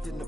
left in the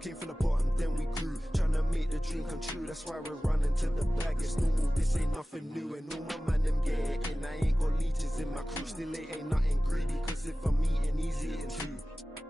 came from the bottom, then we grew. Tryna make the dream come true, that's why we're running to the bag. It's normal, this ain't nothing new. And all my man, them get it in. I ain't got leeches in my crew, still it ain't nothing greedy. Cause if I'm eating, he's eating too.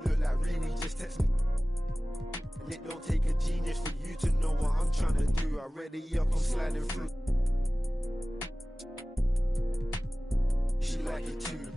Look like Riri, just text me. And it don't take a genius for you to know what I'm trying to do. I ready up, I'm sliding through. She like it too.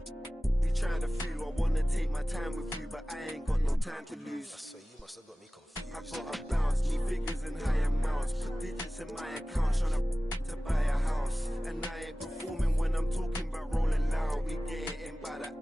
We trying to feel, I wanna take my time with you, but I ain't got no time to lose. So you must have got me confused. I got a bounce, me figures in high amounts, put digits in my account, tryna to buy a house. And I ain't performing when I'm talking about rolling loud. We get it in by that,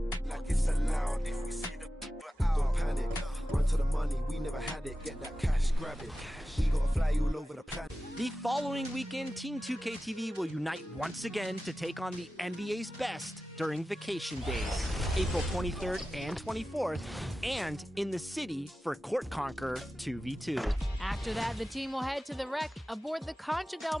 like it's allowed. If we see the out, don't panic, run to the money, we never had it. Get that cash, grab it. We gotta fly all over the planet. The following weekend, Team 2K TV will unite once again to take on the NBA's best during vacation days, April 23rd and 24th, and in the city for Court Conquer 2v2. After that, the team will head to the wreck aboard the Concha Del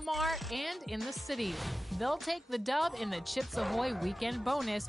Mar and in the city. They'll take the dub in the Chips Ahoy weekend bonus.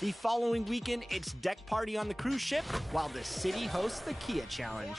The following weekend, it's deck party on the cruise ship, while the city hosts the Kia Challenge.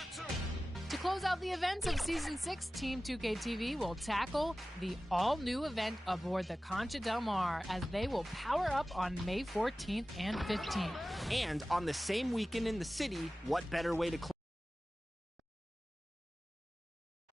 To close out the events of Season 6, Team 2K TV will tackle the all-new event aboard the Concha Del Mar as they will power up on May 14th and 15th. And on the same weekend in the city, what better way to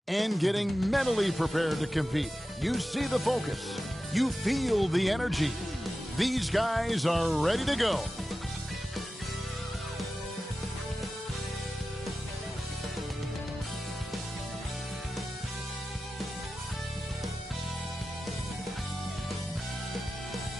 and getting mentally prepared to compete. You see the focus. You feel the energy. These guys are ready to go.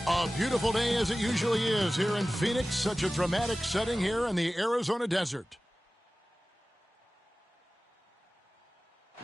A beautiful day as it usually is here in Phoenix. Such a dramatic setting here in the Arizona desert.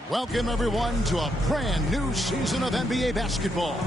Welcome, everyone, to a brand new season of NBA basketball.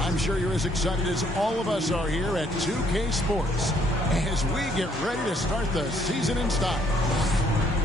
I'm sure you're as excited as all of us are here at 2K Sports as we get ready to start the season in style.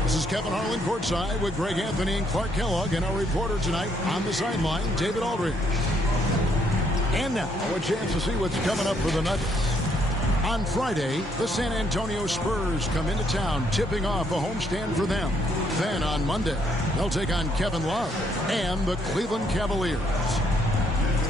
This is Kevin Harlan courtside with Greg Anthony and Clark Kellogg, and our reporter tonight on the sideline, David Aldridge. And now, a chance to see what's coming up for the Nuggets. On Friday, the San Antonio Spurs come into town, tipping off a homestand for them. Then on Monday, they'll take on Kevin Love and the Cleveland Cavaliers.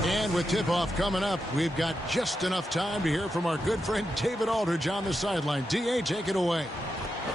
And with tip-off coming up, we've got just enough time to hear from our good friend David Aldridge on the sideline. D.A., take it away.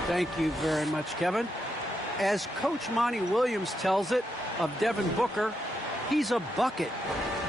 Thank you very much, Kevin. As Coach Monty Williams tells it of Devin Booker, he's a bucket.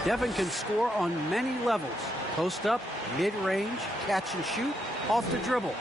Devin can score on many levels. Post up, mid-range, catch and shoot, off the dribble.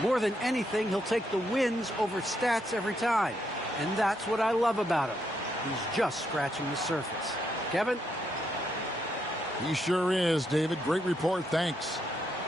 More than anything, he'll take the wins over stats every time. And that's what I love about him. He's just scratching the surface. Kevin? He sure is, David. Great report. Thanks.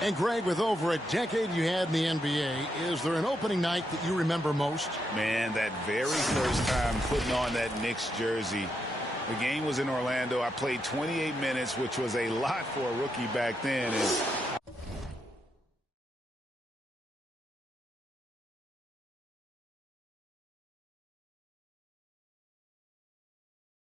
And Greg, with over a decade you had in the NBA, is there an opening night that you remember most? Man, that very first time putting on that Knicks jersey. The game was in Orlando. I played 28 minutes, which was a lot for a rookie back then.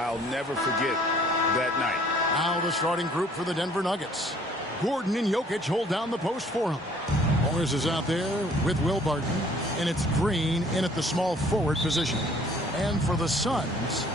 I'll never forget that night. Now the starting group for the Denver Nuggets. Gordon and Jokic hold down the post for him. Morris is out there with Will Barton, and it's Green in at the small forward position. And for the Suns,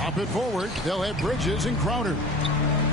up at forward, they'll have Bridges and Crowder.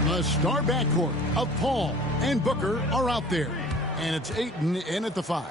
The star backcourt of Paul and Booker are out there, and it's Ayton in at the 5.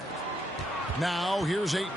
Now here's Ayton.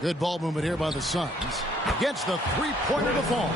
Good ball movement here by the Suns. Gets the three-pointer to fall.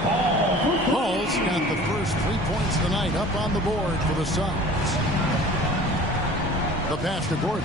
Paul's got the first 3 points of the night up on the board for the Suns. The pass to Gordon.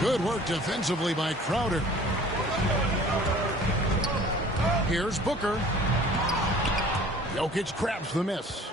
Good work defensively by Crowder. Here's Booker. Jokic grabs the miss.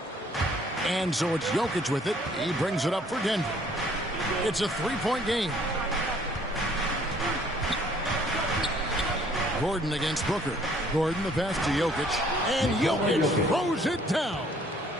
And so it's Jokic with it. He brings it up for Denver. It's a three-point game. Gordon against Booker. Gordon the pass to Jokic. And Jokic throws it down.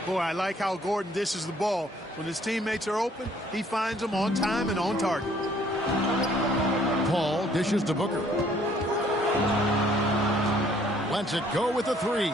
Boy, I like how Gordon dishes the ball. When his teammates are open, he finds them on time and on target. Paul dishes to Booker. Lets it go with a three.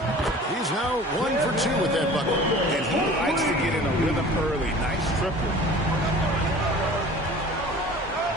He's now 1 for 2 with that bucket. And he likes to get in a rhythm early. Nice triple.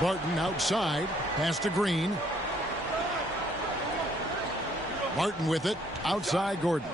Barton outside. Pass to Green. Martin with it. Outside Gordon.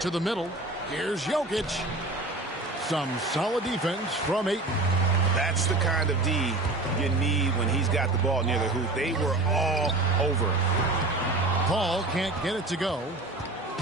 To the middle. Here's Jokic. Some solid defense from Ayton. That's the kind of D you need when he's got the ball near the hoop. They were all over it. Paul can't get it to go.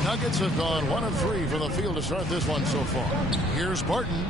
Nuggets have gone 1 of 3 from the field to start this one so far. Here's Barton.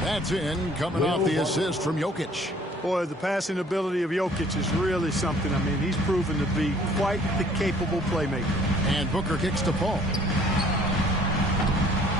That's in, coming off the assist from Jokic. Boy, the passing ability of Jokic is really something. I mean, he's proven to be quite the capable playmaker. And Booker kicks to Paul.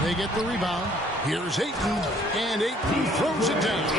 They get the rebound. Here's Ayton. And Ayton throws it down.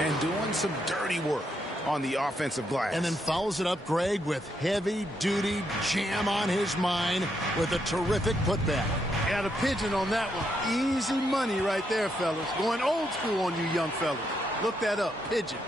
And doing some dirty work on the offensive glass. And then follows it up, Greg, with heavy-duty jam on his mind with a terrific putback. Got a pigeon on that one. Easy money right there, fellas. Going old school on you young fellas. Look that up. Pigeon.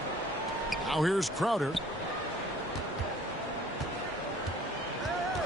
Now here's Crowder.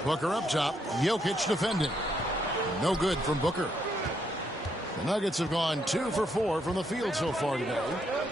Booker up top. Jokic defending. No good from Booker. The Nuggets have gone 2 for 4 from the field so far today.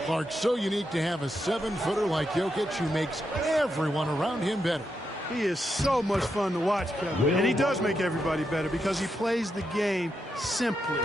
Clark, so unique to have a 7-footer like Jokic who makes everyone around him better. He is so much fun to watch, Kevin. And he does make everybody better because he plays the game simply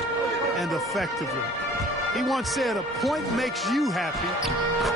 and effectively. He once said, a point makes you happy,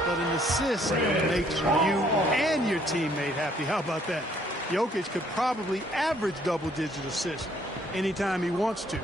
but an assist makes you and your teammate happy. How about that? Jokic could probably average double-digit assists anytime he wants to.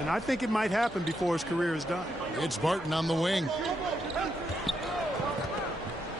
And I think it might happen before his career is done. It's Barton on the wing.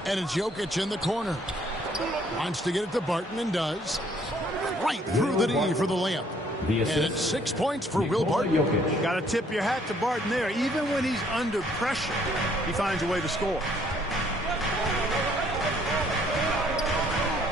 And it's Jokic in the corner. Wants to get it to Barton and does. Right through the knee for the layup. And it's 6 points for Will Barton. Got to tip your hat to Barton there. Even when he's under pressure, he finds a way to score.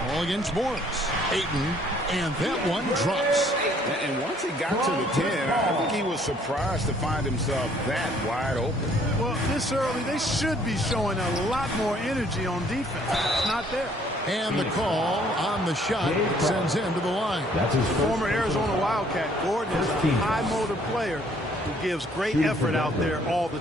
Ball against Morris. Ayton. And that one drops. And once he got to the 10, I think he was surprised to find himself that wide open. Well, this early, they should be showing a lot more energy on defense. It's not there. And the call on the shot sends him to the line. That's his former Arizona Wildcat. Gordon is a high-motor player who gives great effort out there all the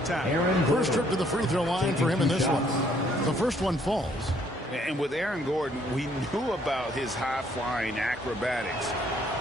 time. First trip to the free throw line for him in this one. The first one falls. And with Aaron Gordon, we knew about his high-flying acrobatics.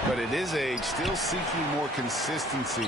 But at his age, still seeking more consistency.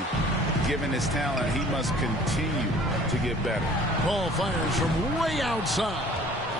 Given his talent, he must continue to get better. Ball fires from way outside.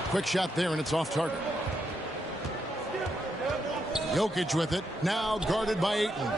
Quick shot there, and it's off target. Jokic with it. Now guarded by Ayton.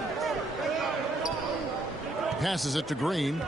Passes it to Green.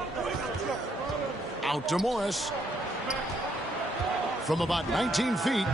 Out to Morris. From about 19 feet.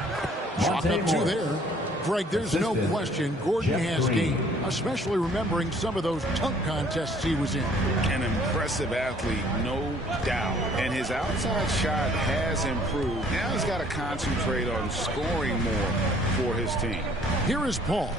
Shot up 2 there. Greg, there's no question Gordon has game, especially remembering some of those dunk contests he was in. An impressive athlete, no doubt. And his outside shot has improved. Now he's got to concentrate on scoring more for his team. Here is Paul.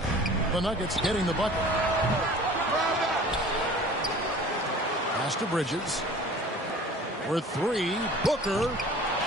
The Nuggets getting the bucket. Pass to Bridges. For 3, Booker.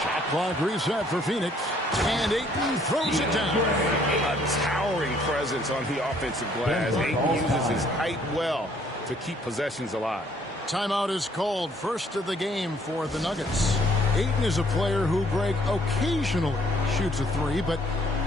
Shot clock reset for Phoenix. And Ayton throws it down. A towering presence on the offensive glass. Ayton uses his height well to keep possessions alive. Timeout is called. First of the game for the Nuggets. Ayton is a player who, Greg, occasionally shoots a 3, but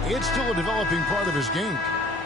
it's still a developing part of his game.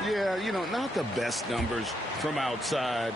Yeah, you know, not the best numbers from outside,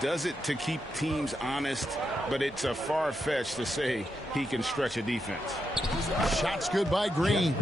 does it to keep teams honest, but it's a far-fetched to say he can stretch a defense. Shot's good by Green.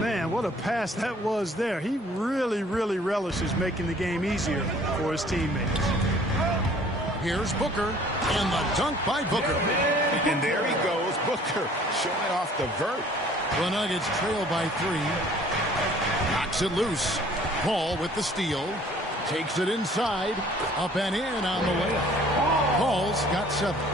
Man, what a pass that was there. He really relishes making the game easier for his teammates. Here's Booker, and the dunk by Booker. And there he goes, Booker, showing off the vert. The Nuggets trail by 3. Knocks it loose. Paul with the steal. Takes it inside. Up and in on the layup. Paul's got 7.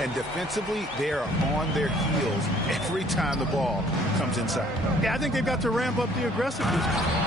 And defensively, they are on their heels every time the ball comes inside. Yeah, I think they've got to ramp up the aggressiveness.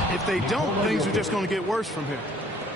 If they don't, things are just going to get worse from here.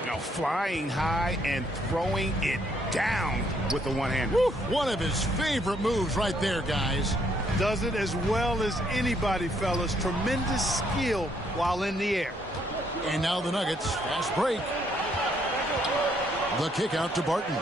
Now flying high and throwing it down with the one-hander. One of his favorite moves right there, guys. Does it as well as anybody, fellas. Tremendous skill while in the air. And now the Nuggets, fast break. The kick out to Barton.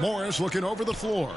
Morris looking over the floor.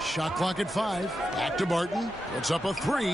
Shot clock at 5. Back to Barton. Puts up a 3.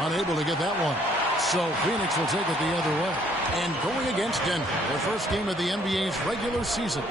Unable to get that one. So Phoenix will take it the other way. And going against Denver, their first game of the NBA's regular season.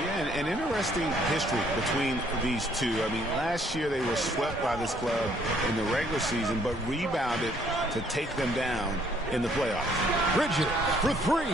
Yeah, an interesting history between these two. I mean, last year they were swept by this club in the regular season, but rebounded to take them down in the playoffs. Bridges for 3.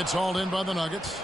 It's hauled in by the Nuggets.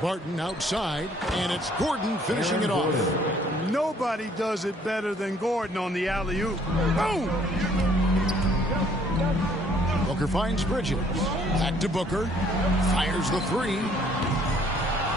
Barton outside, and it's Gordon finishing it off. Nobody does it better than Gordon on the alley-oop. Boom! Booker finds Bridges. Back to Booker. Fires the 3.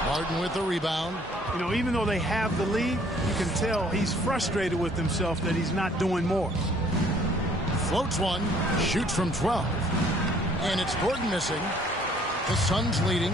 Barton with the rebound. You know, even though they have the lead, you can tell he's frustrated with himself that he's not doing more. Floats one. Shoots from 12. And it's Gordon missing. The Suns leading.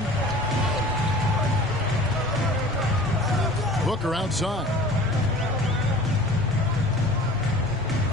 Booker outside.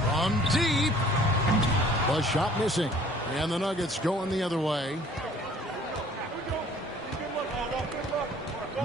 From deep. The shot missing. And the Nuggets going the other way.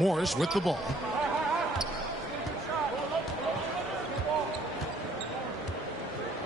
Morris with the ball.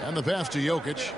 And the pass to Jokic.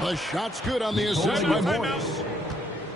The shot's good on the assist by Morris.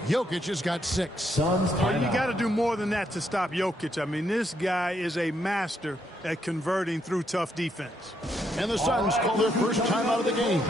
Jokic has got 6. Well, you got to do more than that to stop Jokic. I mean, this guy is a master at converting through tough defense. And the Suns call their first time out of the game.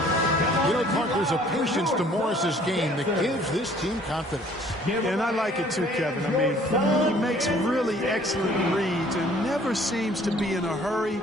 You know, Clark, there's a patience to Morris's game that gives this team confidence. And I like it too, Kevin. I mean, he makes really excellent reads and never seems to be in a hurry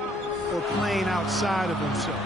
or playing outside of himself.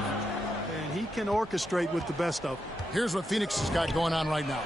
And he can orchestrate with the best of them. Here's what Phoenix has got going on right now.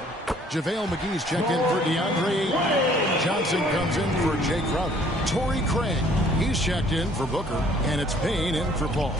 JaVale McGee's checked in for DeAndre Ayton. Johnson comes in for Jay Crowder. Torrey Craig, he's checked in for Booker. And it's Payne in for Paul.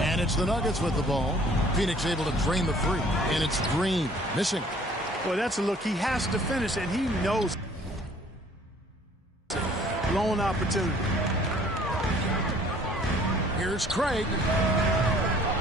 And it's the Nuggets with the ball. Phoenix able to drain the 3. And it's Green missing. Boy, that's a look. He has to finish, and he knows. Lone opportunity. Here's Craig.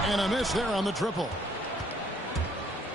And a miss there on the triple.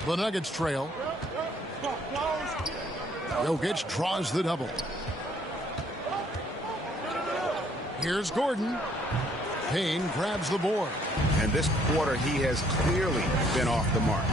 The Nuggets trail. Jokic draws the double. Here's Gordon. Payne grabs the board. And this quarter, he has clearly been off the mark.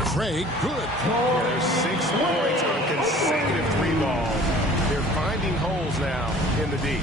Craig, good. There's 6 points on consecutive 3 balls. They're finding holes now in the D.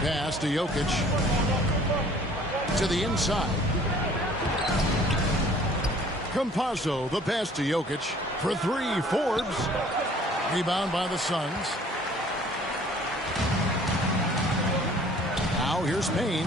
Pass to Jokic. To the inside. Campazzo, the pass to Jokic. For 3, Forbes. Rebound by the Suns. Now here's Payne.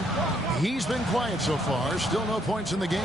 He's been quiet so far. Still no points in the game.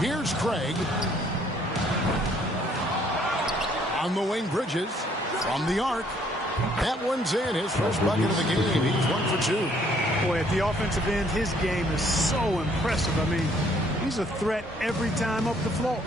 Here's Craig. On the wing, Bridges. From the arc. That one's in. His first bucket of the game. He's 1 for 2. Boy, at the offensive end, his game is so impressive. I mean, he's a threat every time up the floor.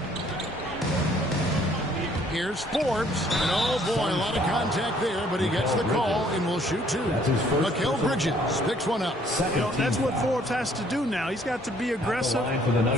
Here's Forbes. And oh boy, a lot of contact there, but he gets the call and will shoot 2. Mikal Bridges picks one up. You know, that's what Forbes has to do now. He's got to be aggressive,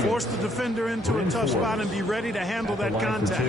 force the defender into a tough spot, and be ready to handle that contact.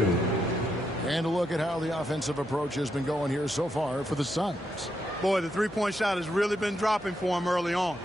And a look at how the offensive approach has been going here so far for the Suns. Boy, the three-point shot has really been dropping for him early on.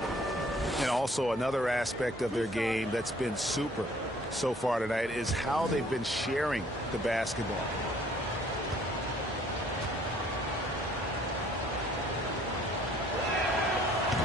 And also another aspect of their game that's been super so far tonight is how they've been sharing the basketball.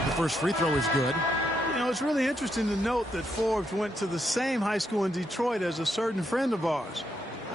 The first free throw is good. You know, it's really interesting to note that Forbes went to the same high school in Detroit as a certain friend of ours.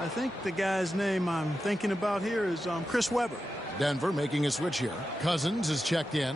I think the guy's name I'm thinking about here is Chris Webber. Denver making a switch here. Cousins is checked in.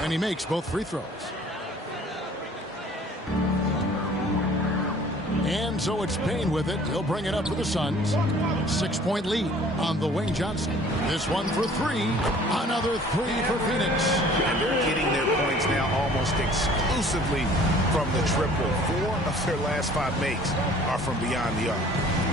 And he makes both free throws. And so it's Payne with it. He'll bring it up for the Suns. 6-point lead on the wing. Johnson. This one for 3. Another 3 for Phoenix. And they're getting their points now almost exclusively from the triple. 4 of their last 5 makes are from beyond the arc.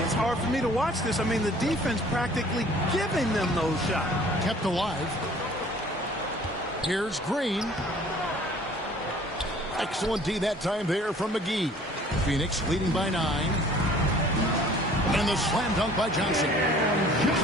It's hard for me to watch this. I mean, the defense practically giving them those shots. Kept alive. Here's Green. Excellent D that time there from McGee. Phoenix leading by 9. And the slam dunk by Johnson.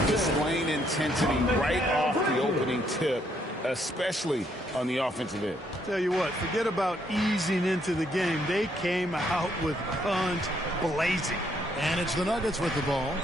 Displaying intensity right off the opening tip, especially on the offensive end. Tell you what, forget about easing into the game. They came out with guns blazing. And it's the Nuggets with the ball.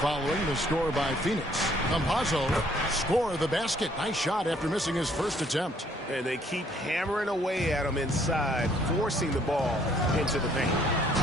Following the score by Phoenix. Campazzo score the basket. Nice shot after missing his first attempt. And they keep hammering away at him inside, forcing the ball into the paint.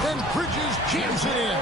Then Bridges jams it in.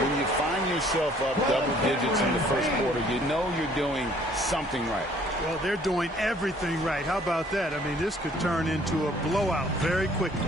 When you find yourself up double digits in the first quarter, you know you're doing something right. Well, they're doing everything right. How about that? I mean, this could turn into a blowout very quickly.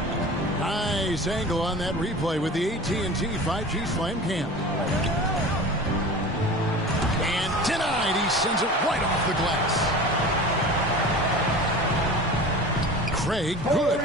Nice angle on that replay with the AT&T 5G Slam Cam. And denied. He sends it right off the glass. Craig, good.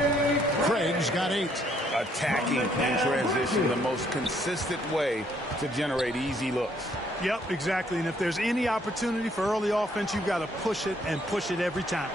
Craig's got 8. Attacking in transition, the most consistent way to generate easy looks. Yep, exactly. And if there's any opportunity for early offense, you've got to push it and push it every time.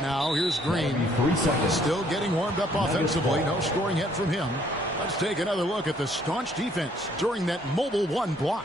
Now here's Green. 3 seconds. Still getting warmed up offensively. No scoring yet from him. Let's take another look at the staunch defense during that mobile 1 block.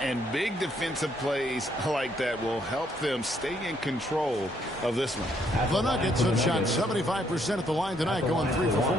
And big defensive plays like that will help them stay in control of this one. The Nuggets have shot 75% at the line tonight, going 3 for 4.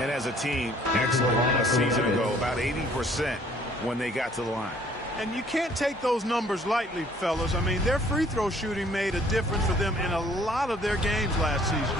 And as a team, excellent a season ago, about 80% when they got to the line. And you can't take those numbers lightly, fellas. I mean, their free throw shooting made a difference for them in a lot of their games last season.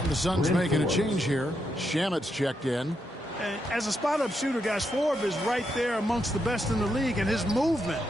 And the Suns making a change here. Shamit's checked in. And as a spot-up shooter, guys, Forbes is right there amongst the best in the league, and his movement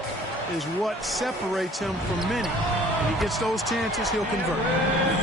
is what separates him from many. When he gets those chances, he'll convert.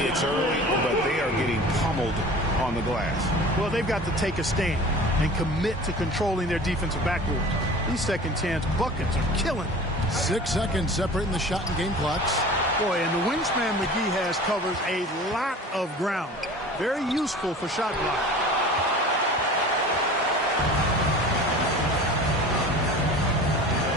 It's early, but they are getting pummeled on the glass. Well, they've got to take a stand and commit to controlling their defensive backboard. These second-chance buckets are killing. 6 seconds separating the shot and game clocks. Boy, and the wingspan McGee has covers a lot of ground. Very useful for shot block.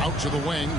Out to the wing.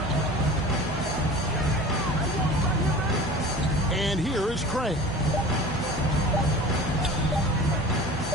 And here is Craig.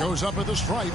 goes up at the stripe.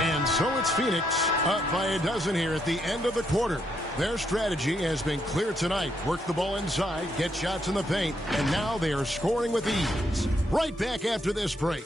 And so it's Phoenix up by a dozen here at the end of the quarter. Their strategy has been clear tonight. Work the ball inside, get shots in the paint, and now they are scoring with ease. Right back after this break.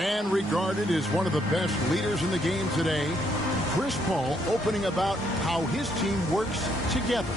And regarded as one of the best leaders in the game today, Chris Paul opening about how his team works together.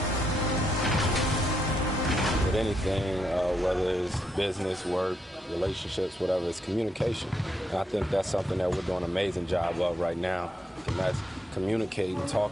With anything, whether it's business, work, relationships, whatever, it's communication. And I think that's something that we're doing an amazing job of right now, and that's communicating, talking.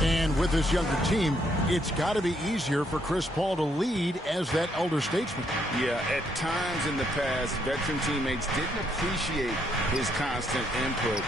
And with this younger team, it's got to be easier for Chris Paul to lead as that elder statesman. Yeah, at times in the past, veteran teammates didn't appreciate his constant input.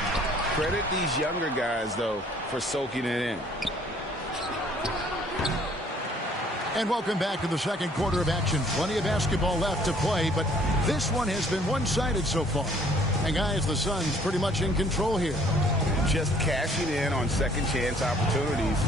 Credit these younger guys, though, for soaking it in. And welcome back to the second quarter of action. Plenty of basketball left to play, but this one has been one-sided so far. And guys, the Suns pretty much in control here. Just cashing in on second chance opportunities.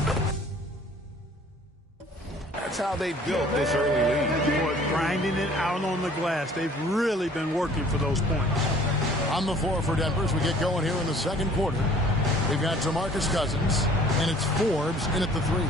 That's how they built this early lead. Boy, grinding it out on the glass. They've really been working for those points. On the floor for Denver as we get going here in the second quarter. We've got DeMarcus Cousins, and it's Forbes in at the three.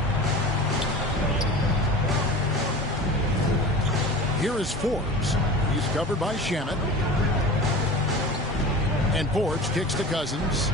Here is Forbes. He's covered by Shamet. And Forbes kicks to Cousins.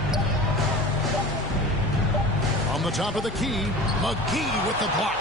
On the top of the key, McGee with the block.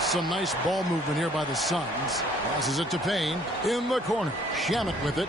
Some nice ball movement here by the Suns. Passes it to Payne in the corner. Shamet with it.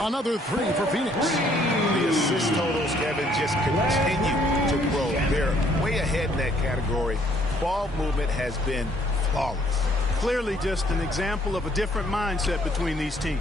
Another three for Phoenix. The assist totals, Kevin, just continue to grow. They're way ahead in that category. Ball movement has been flawless. Clearly just an example of a different mindset between these teams.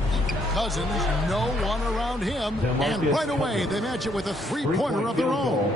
Cousins, no one around him. And right away, they match it with a three-pointer of their own.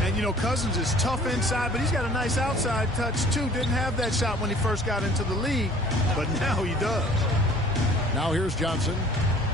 And, you know, Cousins is tough inside, but he's got a nice outside touch, too. Didn't have that shot when he first got into the league, but now he does. Now here's Johnson.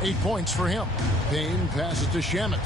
8 points for him. Payne passes to Shamet.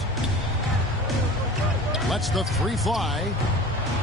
Lets the three fly.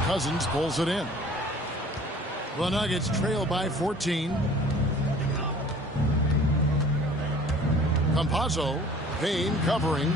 Cousins pulls it in. The Nuggets trail by 14. Campazzo. Payne covering.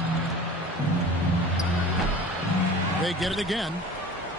They get it again.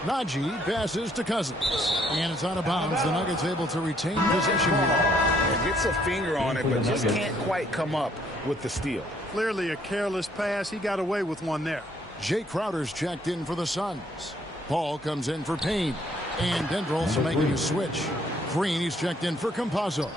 Najee passes to Cousins. And it's out of bounds. The Nuggets able to retain possession here. Gets a finger on it, but just can't quite come up with the steal. Clearly a careless pass. He got away with one there. Jay Crowder's checked in for the Suns. Paul comes in for Payne. And Denver also making a switch. Green, he's checked in for Campazzo.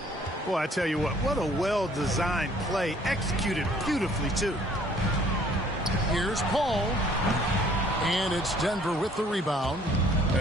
Boy, I tell you what a well-designed play. Executed beautifully, too. Here's Paul. And it's Denver with the rebound.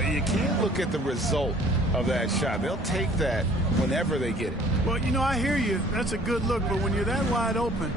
You can't look at the result of that shot. They'll take that whenever they get it. Well, you know, I hear you. That's a good look, but when you're that wide open,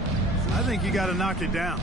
I think you got to knock it down.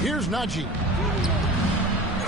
Here's Najee.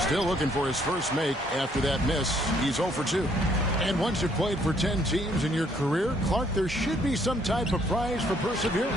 Still looking for his first make after that miss. He's 0 for 2. And once you've played for 10 teams in your career, Clark, there should be some type of prize for perseverance.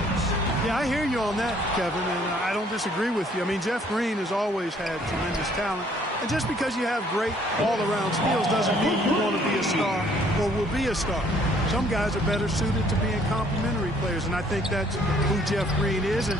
Yeah, I hear you on that, Kevin, and I don't disagree with you. I mean, Jeff Green has always had tremendous talent. And just because you have great all-around skills doesn't mean you want to be a star or will be a star. Some guys are better suited to being complementary players, and I think that's who Jeff Green is and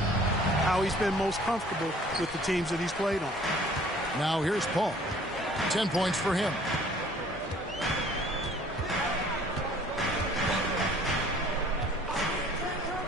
how he's been most comfortable with the teams that he's played on. Now here's Paul. 10 points for him.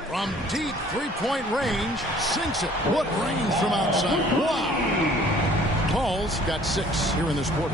From deep three-point range, sinks it. What range from outside. Wow. Paul's got 6 here in this quarter.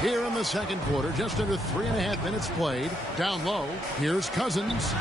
Here in the second quarter, just under 3.5 minutes played. Down low, here's Cousins.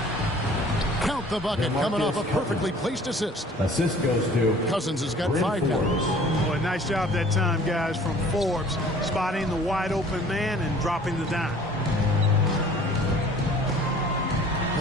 Count the bucket, coming off a perfectly placed assist. Assist goes to Cousins has got 5 now. Boy, nice job that time, guys, from Forbes, spotting the wide open man and dropping the dime.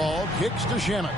Paul kicks to Shamet.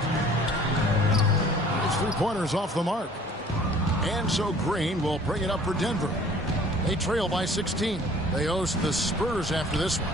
His three-pointers off the mark. And so Green will bring it up for Denver. They trail by 16. They host the Spurs after this one.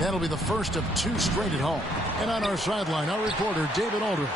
That'll be the first of 2 straight at home. And on our sideline, our reporter, David Aldridge.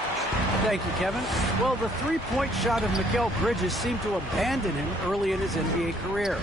Thank you, Kevin. Well, the three-point shot of Mikal Bridges seemed to abandon him early in his NBA career.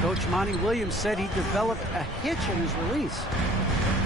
Coach Monty Williams said he developed a hitch in his release.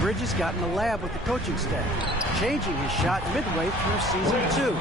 Bridges got in the lab with the coaching staff, changing his shot midway through season 2.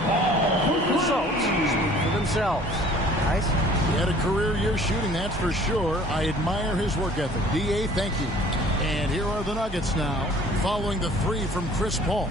Results speak for themselves. Guys? He had a career year shooting, that's for sure. I admire his work ethic. D.A., thank you. And here are the Nuggets now, following the 3 from Chris Paul.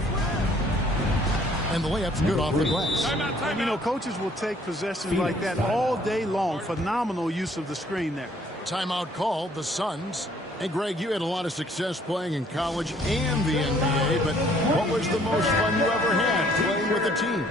And the layup's good off the glass. You know, coaches will take possessions like that all day long. Phenomenal use of the screen there. Timeout called, the Suns. Hey, Greg, you had a lot of success playing in college and the NBA, but what was the most fun you ever had playing with a team?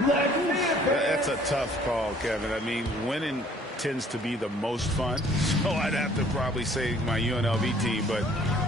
That's a tough call, Kevin. I mean, winning tends to be the most fun, so I'd have to probably say my UNLV team, but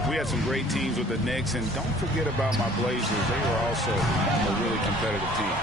we had some great teams with the Knicks, and don't forget about my Blazers. They were also a really competitive team.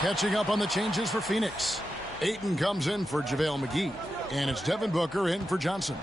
Catching up on the changes for Phoenix. Ayton comes in for JaVale McGee, and it's Devin Booker in for Johnson.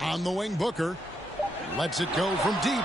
On the wing, Booker lets it go from deep.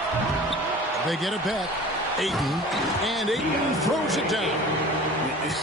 They get it back. Ayton throws it down.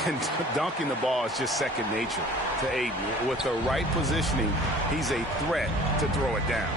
And dunking the ball is just second nature to Ayton. With the right positioning, he's a threat to throw it down.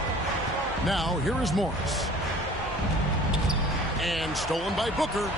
Now, here is Morris. And stolen by Booker.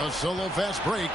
A solo fast break.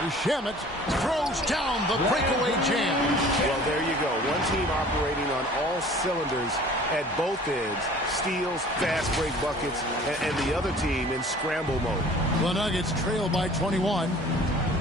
Here's Shamet. Throws down the breakaway jam. Well, there you go. One team operating on all cylinders at both ends. Steals, fast break buckets, and the other team in scramble mode. The Nuggets trail by 21.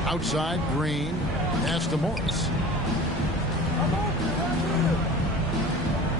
Outside, Green. Pass to Morris.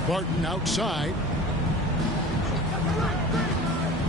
Barton outside.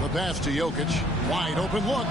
The pass to Jokic. Wide open look.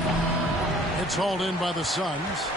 It's hauled in by the Suns.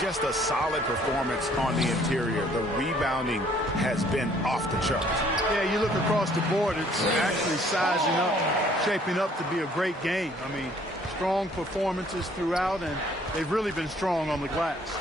Just a solid performance on the interior. The rebounding has been off the charts. Yeah, you look across the board, it's actually sizing up, shaping up to be a great game. I mean, strong performances throughout, and they've really been strong on the glass.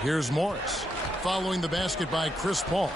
Here's Morris, following the basket by Chris Paul.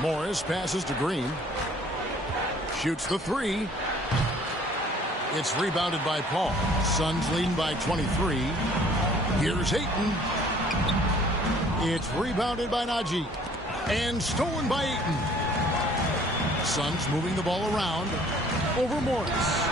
Morris passes to Green. Shoots the 3. It's rebounded by Paul. Suns leading by 23. Here's Ayton. It's rebounded by Najee. And stolen by Ayton. Suns moving the ball around. Over Morris.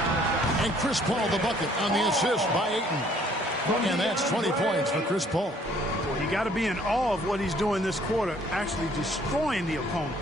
And Chris Paul the bucket on the assist by Ayton. And that's 20 points for Chris Paul. Well, you got to be in awe of what he's doing this quarter, actually destroying the opponent.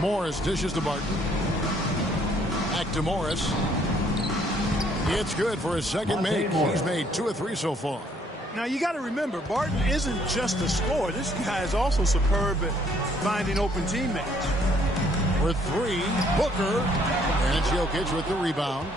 Morris dishes to Barton. Back to Morris. It's good for his second make. He's made 2 of 3 so far. Now, you got to remember, Barton isn't just a scorer. This guy is also superb at finding open teammates. For 3, Booker. And it's Jokic with the rebound.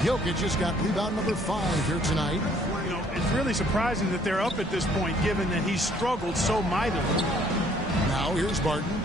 Jokic just got rebound number 5 here tonight. You know, it's really surprising that they're up at this point, given that he struggled so mightily. Now here's Barton.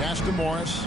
Pass to Morris.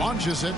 Launches it.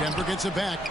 Denver gets it back.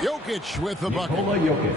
Jokic with the bucket.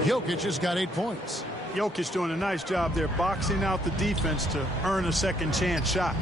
Jokic has got 8 points. Jokic doing a nice job there, boxing out the defense to earn a second chance shot.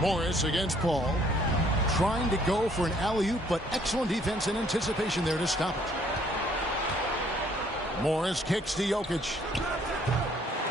Morris against Paul. Trying to go for an alley-oop, but excellent defense and anticipation there to stop it. Morris kicks to Jokic.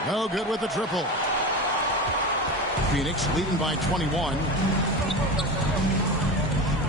No good with the triple. Phoenix leading by 21.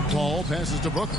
Paul passes to Booker.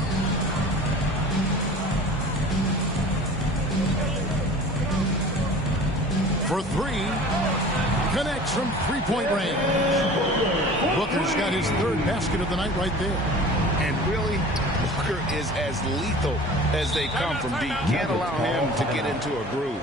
For 3. Connects from three-point range. Booker's got his 3rd basket of the night right there. And really, Booker is as lethal as they come from deep. Can't allow him to get into a groove.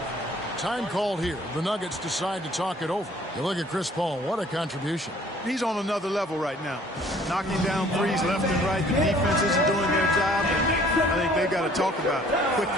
Time called here. The Nuggets decide to talk it over. You look at Chris Paul. What a contribution. He's on another level right now. Knocking down threes left and right. The defense isn't doing their job. I think they've got to talk about it quickly.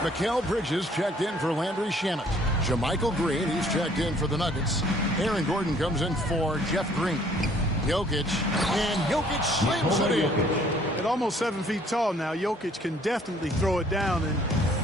Mikal Bridges checked in for Landry Shamet. JaMychal Green, he's checked in for the Nuggets. Aaron Gordon comes in for Jeff Green. Jokic, and Jokic slams it in. At almost 7 feet tall now, Jokic can definitely throw it down, and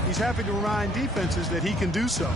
he's happy to remind defenses that he can do so.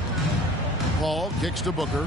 Paul kicks to Booker.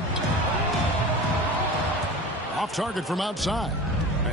Off target from outside.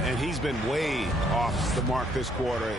And he's been way off the mark this quarter.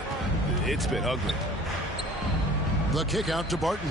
It's been ugly. The kick out to Barton.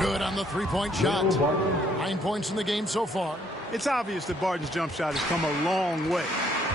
Good on the three-point shot. 9 points in the game so far. It's obvious that Barton's jump shot has come a long way.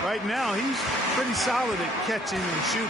Right now, he's pretty solid at catching and shooting.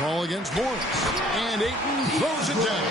Ball against Morris. And Ayton throws it down.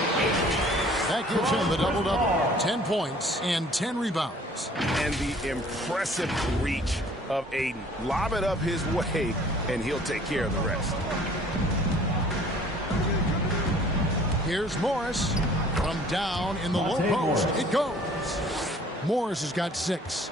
That gives him the double-double. 10 points and 10 rebounds. And the impressive reach of Ayton. Lob it up his way, and he'll take care of the rest. Here's Morris. From down in the low post, it goes. Morris has got 6.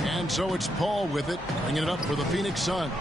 And so it's Paul with it, bringing it up for the Phoenix Suns.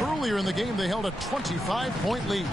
Earlier in the game, they held a 25-point lead.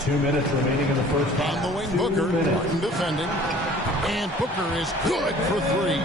2 minutes remaining in the first half. On the wing, Booker, Martin defending. And Booker is good for 3.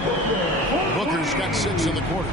Booker's got 6 in the quarter.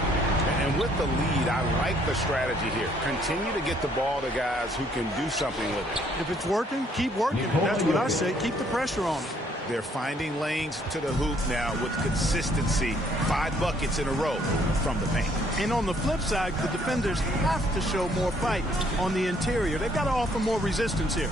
And with the lead, I like the strategy here. Continue to get the ball to guys who can do something with it. If it's working, keep working. That's what I say. Keep the pressure on them. They're finding lanes to the hoop now with consistency. 5 buckets in a row from the paint. And on the flip side, the defenders have to show more fight on the interior. They've got to offer more resistance here.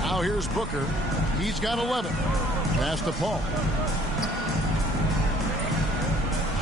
Now here's Booker. He's got 11. Pass to Paul.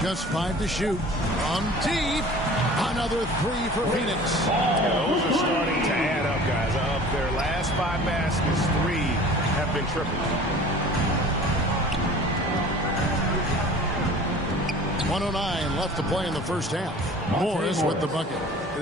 Just 5 to shoot. From deep. Another 3 for Phoenix. Yeah, those are starting to add up, guys. Of their last 5 baskets, 3 have been triples. 109 left to play in the first half. Morris with the bucket.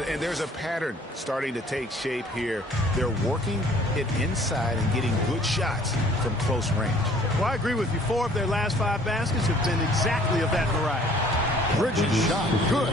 And there's a pattern starting to take shape here. They're working it inside and getting good shots from close range. Well, I agree with you. 4 of their last 5 baskets have been exactly of that variety. Bridges shot. Good.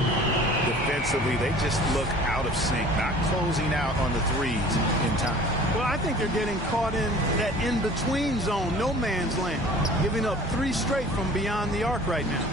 Defensively, they just look out of sync, not closing out on the threes in time. Well, I think they're getting caught in that in-between zone, no man's land, giving up 3 straight from beyond the arc right now.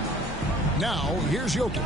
Now, here's Jokic.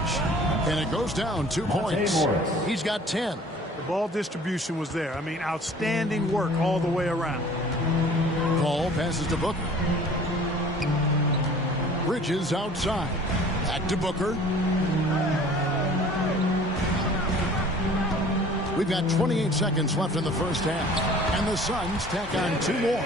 And it goes down 2 points. He's got 10. The ball distribution was there. I mean, outstanding work all the way around. Paul passes to Booker. Bridges outside. Back to Booker. We've got 28 seconds left in the first half. And the Suns tack on 2 more.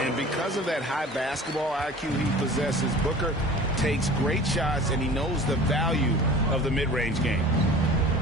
And because of that high basketball IQ he possesses, Booker takes great shots, and he knows the value of the mid-range game.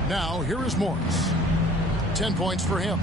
Now, here is Morris. 10 points for him.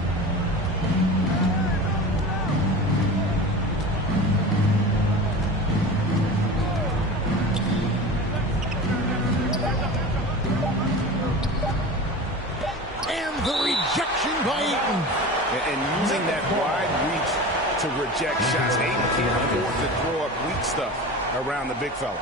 And the rejection by Ayton. And using that wide reach to reject shots. Ayton can't afford to throw up weak stuff around the big fella.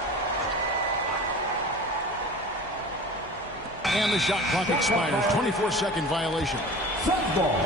And the shot clock expires. 24-second violation. Suns ball.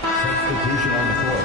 Substitution on the floor.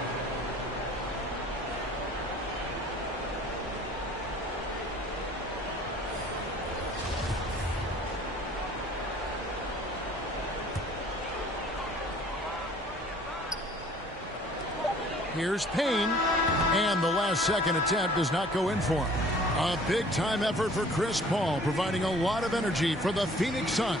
Here's Payne. And the last-second attempt does not go in for him. A big-time effort for Chris Paul, providing a lot of energy for the Phoenix Suns.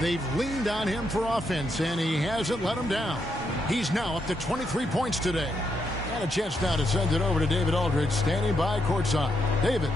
They've leaned on him for offense, and he hasn't let them down. He's now up to 23 points today. And a chance now to send it over to David Aldridge, standing by courtside. David.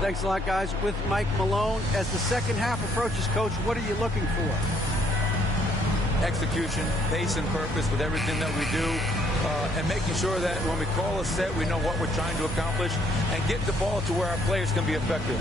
Thanks a lot, guys. With Mike Malone, as the second half approaches, Coach, what are you looking for? Execution, pace, and purpose with everything that we do, and making sure that when we call a set, we know what we're trying to accomplish, and get the ball to where our players can be effective.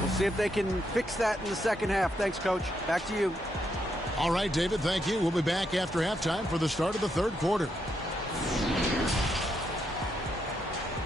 We'll see if they can fix that in the second half. Thanks, Coach. Back to you. All right, David, thank you. We'll be back after halftime for the start of the third quarter.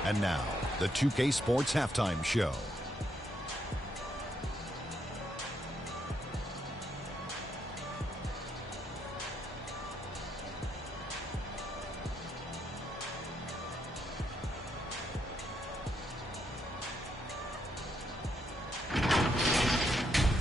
And now, the 2K Sports Halftime Show.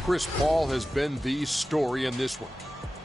Chris Paul has been the story in this one.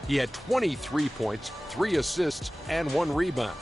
He had 23 points, 3 assists, and 1 rebound.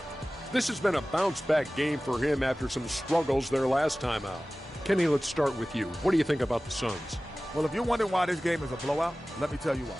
This has been a bounce-back game for him after some struggles their last time out. Kenny, let's start with you. What do you think about the Suns? Well, if you're wondering why this game is a blowout, let me tell you why.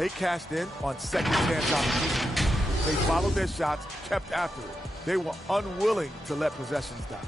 They cashed in on second chance opportunities. They followed their shots, kept after it. They were unwilling to let possessions die.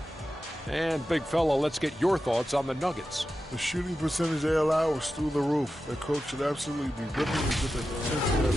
And big fella, let's get your thoughts on the Nuggets. The shooting percentage they allowed was through the roof. Their coach should absolutely be ripping it with their potential.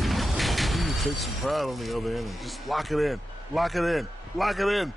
He would take some pride on the other end and just lock it in. Lock it in. Lock it in.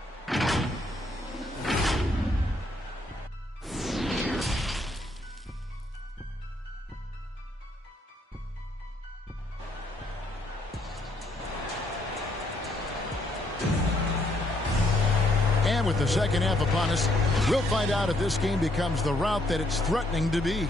And with the second half upon us, we'll find out if this game becomes the route that it's threatening to be.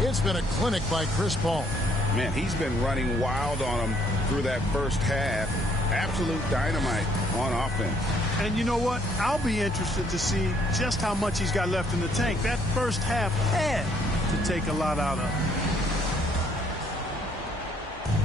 It's been a clinic by Chris Paul. Man, he's been running wild on him through that first half. Absolute dynamite on offense. And you know what? I'll be interested to see just how much he's got left in the tank. That first half had to take a lot out of him.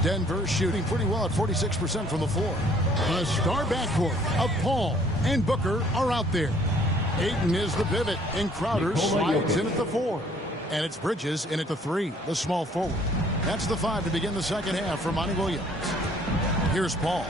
Denver shooting pretty well at 46% from the floor. The star backcourt of Paul and Booker are out there. Ayton is the pivot, and Crowder slides in at the 4. And it's Bridges in at the 3, the small forward. That's the 5 to begin the second half for Monty Williams. Here's Paul,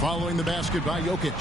following the basket by Jokic.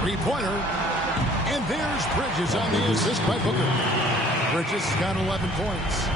Three-pointer, and there's Bridges on the assist by Booker. Bridges got 11 points.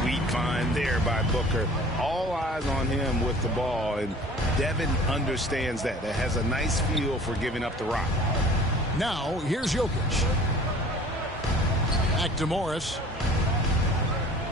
Sweet find there by Booker. All eyes on him with the ball, and Devin understands that. That has a nice feel for giving up the rock. Now, here's Jokic. Back to Morris.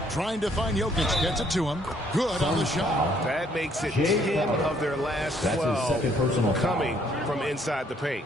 Trying to find Jokic, gets it to him. Good on the shot. That makes it 10 of their last 12 coming from inside the paint.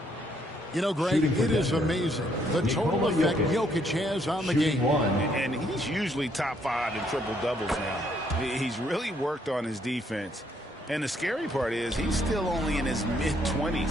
You know, Greg, it is amazing the total effect Jokic has on the game. And he's usually top 5 in triple-doubles now. He's really worked on his defense. And the scary part is he's still only in his mid-20s.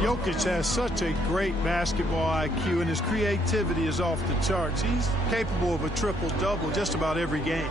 Jokic has such a great basketball IQ, and his creativity is off the charts. He's capable of a triple-double just about every game.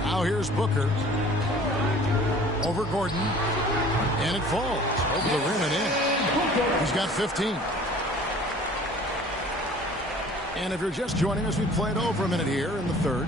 Now here's Booker. Over Gordon. And it falls. Over the rim and in. He's got 15. And if you're just joining us, we played over a minute here in the third.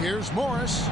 Here's Morris.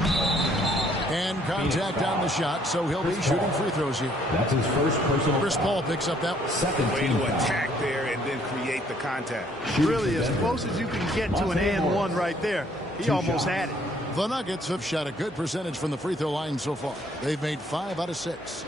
And contact on the shot, so he'll be shooting free throws here. That's his first personal. Chris Paul picks up that second way to attack there and then create the contact. Really, as close as you can get to an and one right there. He almost had it. The Nuggets have shot a good percentage from the free throw line so far. They've made 5 out of 6.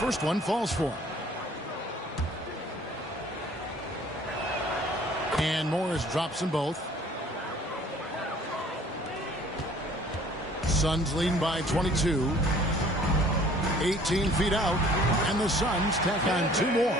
First one falls for him. And Morris drops them both. Suns leading by 22. 18 feet out. And the Suns tack on 2 more.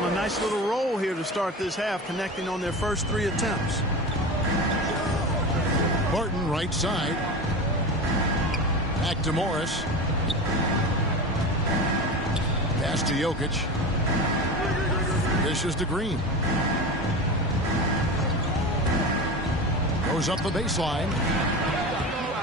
On a nice little roll here to start this half, connecting on their first 3 attempts. Barton right side. Back to Morris. Pass to Jokic. Dishes to Green. Goes up the baseline.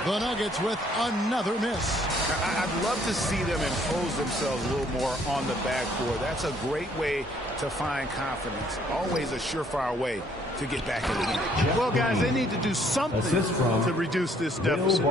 The Nuggets with another miss. I'd love to see them impose themselves a little more on the backboard. That's a great way to find confidence. Always a surefire way to get back in the game. Well, guys, they need to do something to reduce this deficit.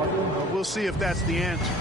We'll see if that's the answer.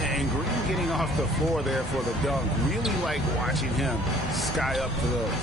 And Green getting off the floor there for the dunk. Really like watching him sky up to those.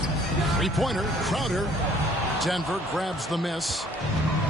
Three-pointer, Crowder. Denver grabs the miss.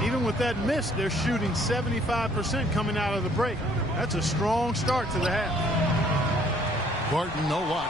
Even with that miss, they're shooting 75% coming out of the break. That's a strong start to the half. Barton, no luck.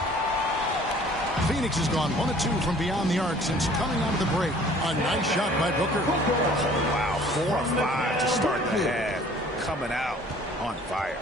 Phoenix has gone 1 of 2 from beyond the arc since coming out of the break. A nice shot by Booker. Wow, 4 of 5 to start the half. Coming out on fire.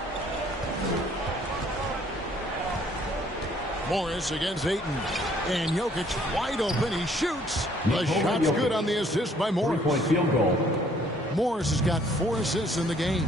Morris against Ayton. And Jokic wide open. He shoots. The shot's good on the assist by Morris. 3-point field goal. Morris has got 4 assists in the game.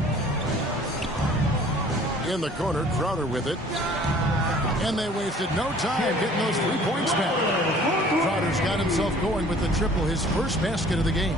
In the corner, Crowder with it. And they wasted no time getting those 3 points back. Crowder's got himself going with the triple, his first basket of the game.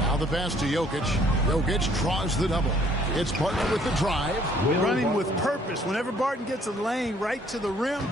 Now the pass to Jokic. Jokic draws the double. It's Barton with the drive. Running with purpose. Whenever Barton gets a lane right to the rim,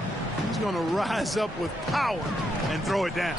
he's going to rise up with power and throw it down.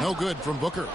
No good from Booker.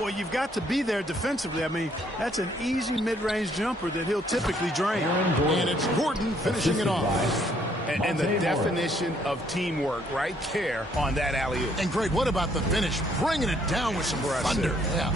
Well, you've got to be there defensively. I mean, that's an easy mid-range jumper that he'll typically drain. And it's Gordon finishing it off. And the definition of teamwork right there on that alley-oop. And Greg, what about the finish? Bringing it down with some thunder. Yeah.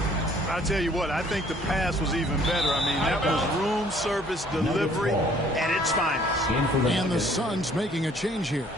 I'll tell you what, I think the pass was even better. I mean, that was room service delivery at its finest. And the Suns making a change here.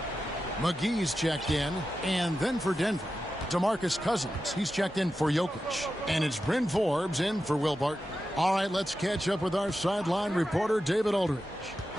McGee's checked in, and then for Denver, DeMarcus Cousins. He's checked in for Jokic. And it's Bryn Forbes in for Will Barton. All right, let's catch up with our sideline reporter, David Aldridge.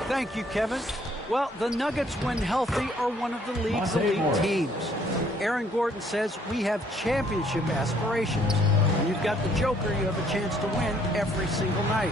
Thank you, Kevin. Well, the Nuggets, when healthy, are one of the league's elite teams. Aaron Gordon says we have championship aspirations. When you've got the Joker, you have a chance to win every single night.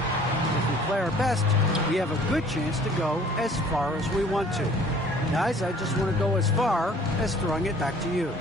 If we play our best, we have a good chance to go as far as we want to. Guys, I just want to go as far as throwing it back to you.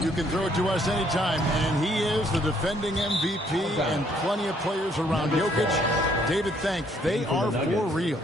You can throw it to us anytime, and he is the defending MVP and plenty of players around Jokic. David, thanks. They are for real.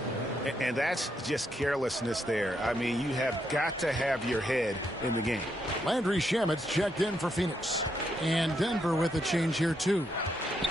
And that's just carelessness there. I mean, you have got to have your head in the game. Landry Shamet's checked in for Phoenix. And Denver with a change here, too.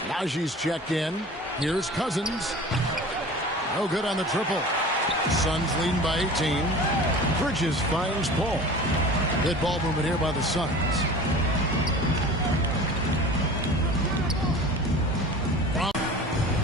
Najee's checked in. Here's Cousins. No good on the triple. Suns leading by 18. Bridges finds Paul. Good ball movement here by the Suns.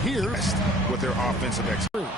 Here with their offensive excellence.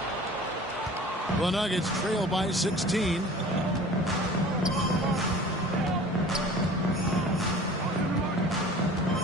The Nuggets trail by 16.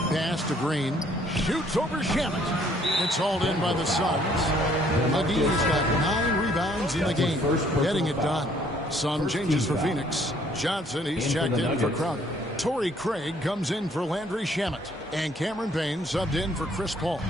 Pass to Green. Shoots over Shamet. It's hauled in by the Suns. McGee's got 9 rebounds in the game. Getting it done. Sun changes for Phoenix. Johnson, he's checked in for Crowder. Torrey Craig comes in for Landry Shamet. And Cameron Payne subbed in for Chris Paul.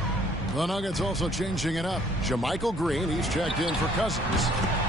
The Nuggets also changing it up. JaMychal Green, he's checked in for Cousins.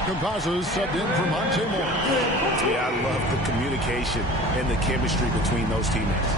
Campazzo's subbed in for Monte Moore. Yeah, I love the communication and the chemistry between those teammates.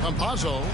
Campazzo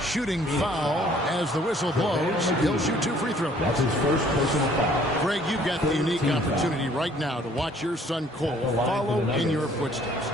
shooting foul as the whistle blows. He'll shoot 2 free throws. That's his first personal foul. Greg, you've got the unique opportunity right now to watch your son Cole follow in your footsteps.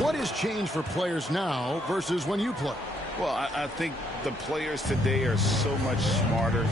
What has changed for players now versus when you played? Well, I think the players today are so much smarter,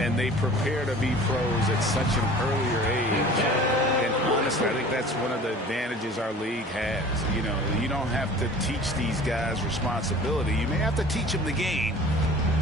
and they prepare to be pros at such an earlier age. And honestly, I think that's one of the advantages our league has. You know, you don't have to teach these guys responsibility. You may have to teach them the game,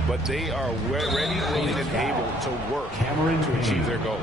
but they are ready, willing, and able to work to achieve their goals.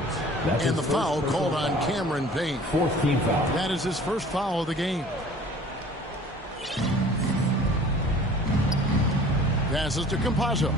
And the foul called on Cameron Payne. 4th team foul. That is his first foul of the game. Passes to Campazzo.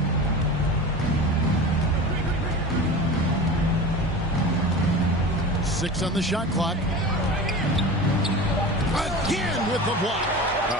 Six on the shot clock. Again with the block.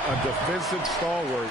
A defensive stalwart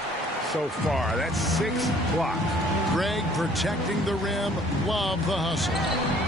so far. That's 6 blocks. Greg protecting the rim. Love the hustle.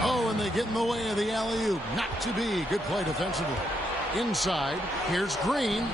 Oh, and they get in the way of the alley-oop. Not to be. Good play defensively. Inside. Here's Green.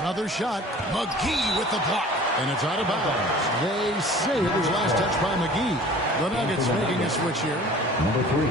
Another shot. McGee with the block. And it's out of bounds. They say it was last touched by McGee. The Nuggets making a switch here. Number 3.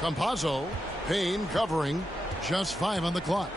Campazzo. Payne covering. Just 5 on the clock.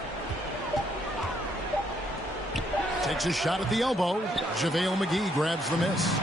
Takes a shot at the elbow. JaVale McGee grabs the miss.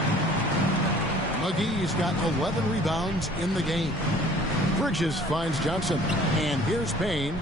McGee's got 11 rebounds in the game. Bridges finds Johnson. And here's Payne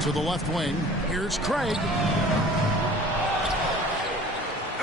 to the left wing. Here's Craig.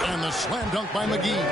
And the slam dunk by McGee.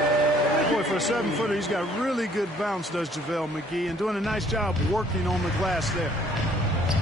Boy, for a 7-footer, he's got really good bounce, does JaVale McGee, and doing a nice job working on the glass there.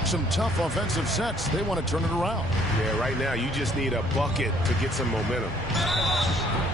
Some tough offensive sets. They want to turn it around. Yeah, right now you just need a bucket to get some momentum.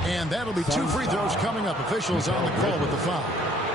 And that'll be 2 free throws coming up. Officials on the call with the foul.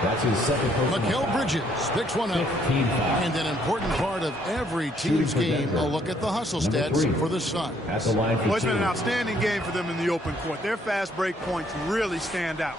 That's his second personal Mikal foul. Bridges picks one up. 15 fouls. And an important part of every team's game, a look at the hustle stats for the Suns. At the line for Well, it's been an two. outstanding game for them in the open court. Their fast break points really stand out.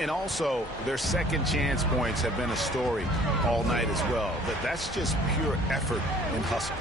And also, their second chance points have been a story all night as well. But that's just pure effort and hustle.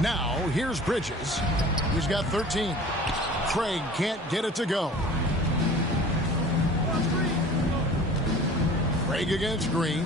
Now, here's Bridges. He's got 13. Craig can't get it to go. Craig against Green.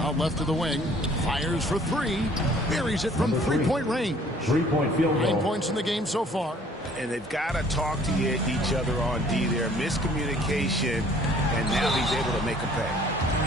Out left to the wing. Fires for three. Buries it from three-point range. 3-point field goal. 9 points in the game so far. And they've got to talk to each other on D there. Miscommunication, and now he's able to make a pay.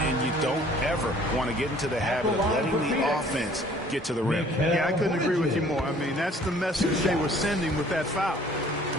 And you don't ever want to get into the habit of letting the offense get to the rim. Yeah, I couldn't agree with you more. I mean, that's the message they were sending with that foul.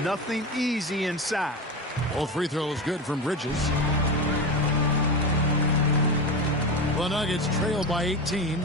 Nothing easy inside. Both free throws good from Bridges. The Nuggets trail by 18.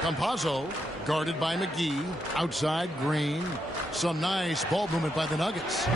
Campazzo guarded by McGee. Outside Green. Some nice ball movement by the Nuggets.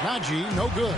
Najee, no good.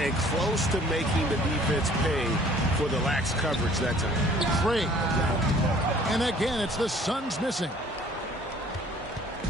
And close to making the defense pay for the lax coverage that time. Craig. And again, it's the Suns missing.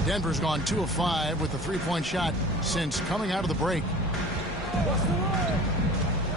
Denver's gone 2 of 5 with the three-point shot since coming out of the break.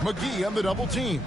McGee on the double team.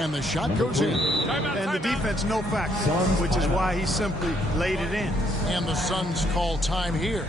And the shot goes in. And the defense no factor, which is why he simply laid it in. And the Suns call time here.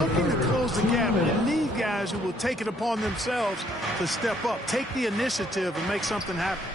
Looking to close the gap, you need guys who will take it upon themselves to step up, take the initiative and make something happen.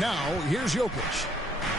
Now, here's Jokic.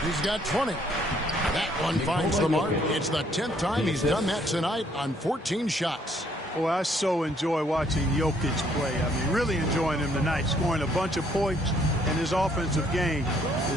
He's got 20. That one finds the mark. It's the 10th time he's done that tonight on 14 shots. Oh, I so enjoy watching Jokic play. I mean, really enjoying him tonight, scoring a bunch of points, and his offensive game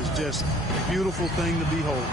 is just a beautiful thing to behold.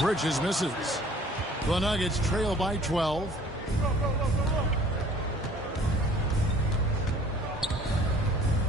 Bridges misses. The Nuggets trail by 12.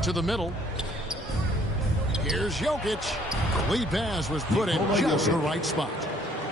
To the middle. Here's Jokic. The lead pass was put in just the right spot.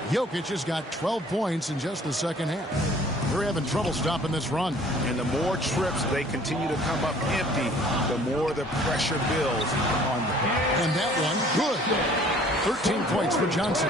Jokic has got 12 points in just the second half. They're having trouble stopping this run. And the more trips they continue to come up empty, the more the pressure builds on them. And that one, good. 13 points for Johnson.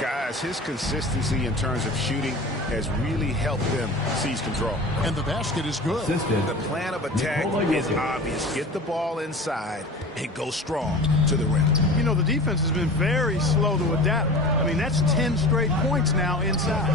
Guys, his consistency in terms of shooting has really helped them seize control. And the basket is good. The plan of attack is obvious. Get the ball inside and go strong to the rim. You know, the defense has been very slow to adapt. I mean, that's 10 straight points now inside.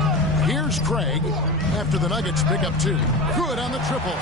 Here's Craig after the Nuggets pick up 2. Good on the triple.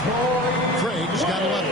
Craig's got 11.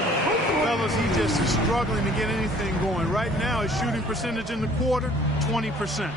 Fellas, he just is struggling to get anything going. Right now, his shooting percentage in the quarter, 20%.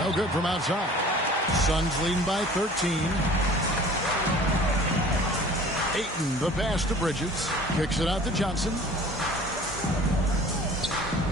No good from outside. Suns leading by 13. Ayton, the pass to Bridges. Kicks it out to Johnson.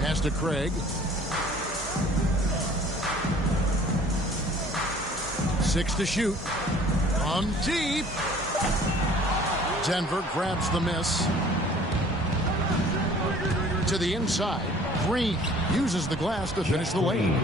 Pass to Craig. 6 to shoot. On deep. Denver grabs the miss. To the inside. Green uses the glass to finish the lane.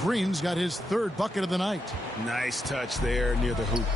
Green's got his 3rd bucket of the night. Nice touch there near the hoop.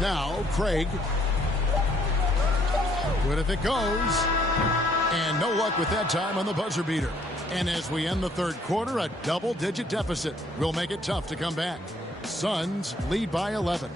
Now, Craig. Good if it goes. And no luck with that time on the buzzer beater. And as we end the 3rd quarter, a double-digit deficit will make it tough to come back. Suns lead by 11.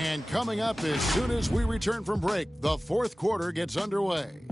And coming up as soon as we return from break, the 4th quarter gets underway.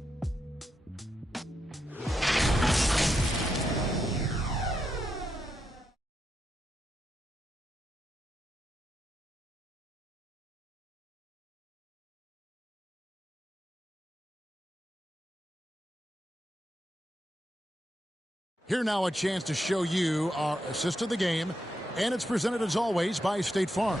Here now a chance to show you our assist of the game, and it's presented as always by State Farm.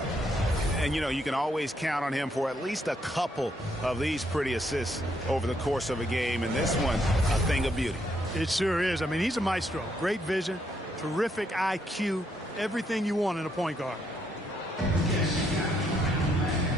And, you know, you can always count on him for at least a couple of these pretty assists over the course of a game, and this one, a thing of beauty. It sure is. I mean, he's a maestro. Great vision, terrific IQ, everything you want in a point guard.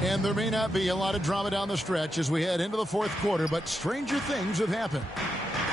And there may not be a lot of drama down the stretch as we head into the fourth quarter, but stranger things have happened.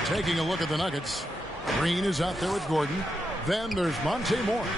Taking a look at the Nuggets, Green is out there with Gordon. Then there's Monte Morris,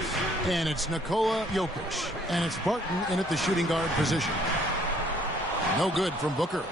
and it's Nikola Jokic, and it's Barton in at the shooting guard position. No good from Booker.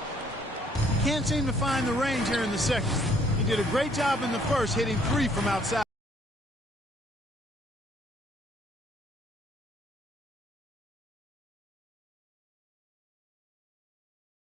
Can't seem to find the range here in the second. He did a great job in the first, hitting 3 from outside.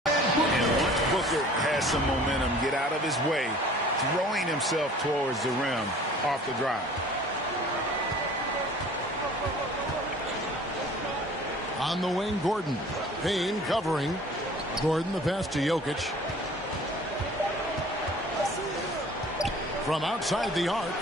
And once Booker has some momentum, get out of his way, throwing himself towards the rim off the drive. On the wing, Gordon. Payne covering. Gordon, the pass to Jokic. From outside the arc.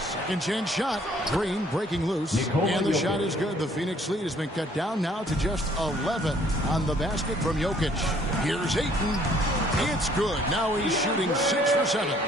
Second chance shot. Green breaking loose. And the shot is good. The Phoenix lead has been cut down now to just 11 on the basket from Jokic. Here's Ayton. It's good. Now he's shooting 6 for 7.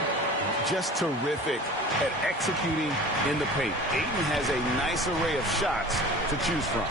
Just terrific at executing in the paint. Ayton has a nice array of shots to choose from.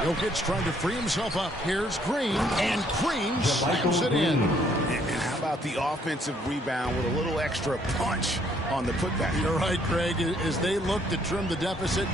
Jokic trying to free himself up. Here's Green, and Green slams it in. And how about the offensive rebound with a little extra punch on the putback? You're right, Craig. As they look to trim the deficit,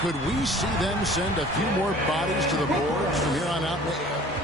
could we see them send a few more bodies to the boards from here on out?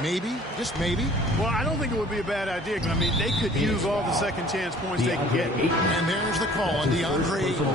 Maybe, just maybe. Well, I don't think it would be a bad idea. I mean, they could use all the second chance points they can get. And there's the call on DeAndre Ayton.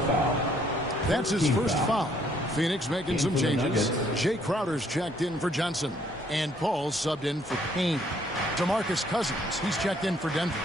That's his first foul. Phoenix making some changes. Jay Crowder's checked in for Johnson. And Paul's subbed in for Payne. DeMarcus Cousins, he's checked in for Denver.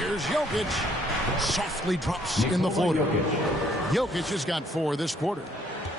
Here's Jokic. Softly drops in the floater. Jokic has got 4 this quarter.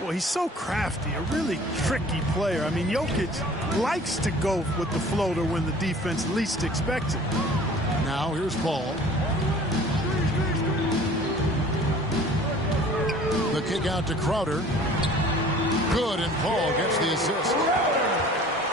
Well, he's so crafty, a really tricky player. I mean, Jokic likes to go with the floater when the defense least expects it. Now here's Paul. The kick out to Crowder. Good, and Paul gets the assist.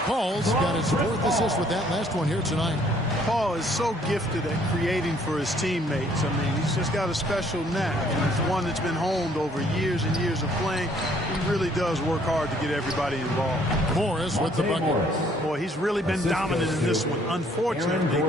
Paul's got his 4th assist with that last one here tonight. Paul is so gifted at creating for his teammates. I mean, he's just got a special knack, and it's one that's been honed over years and years of playing. He really does work hard to get everybody involved. Morris with the bucket. Boy, he's really been dominant in this one. Unfortunately,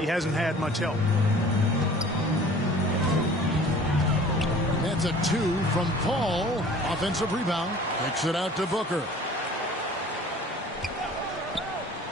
he hasn't had much help. That's a 2 from Paul. Offensive rebound. Kicks it out to Booker.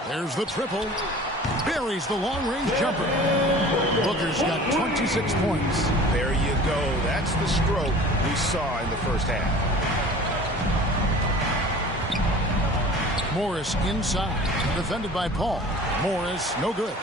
There's the triple. Buries the long-range jumper. Booker's got 26 points. There you go. That's the stroke we saw in the first half. Morris inside. Defended by Paul. Morris, no good.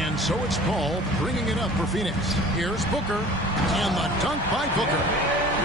And so it's Paul bringing it up for Phoenix. Here's Booker. And the dunk by Booker.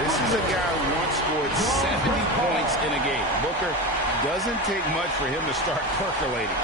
This is a guy who once scored 70 points in a game. Booker doesn't take much for him to start percolating.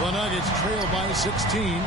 The Nuggets trail by 16.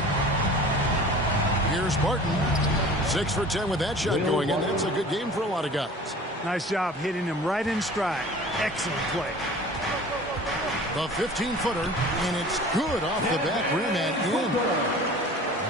Here's Barton. 6 for 10 with that shot going in. That's a good game for a lot of guys. Nice job hitting him right in stride. Excellent play. The 15-footer, and it's good off the back rim and in.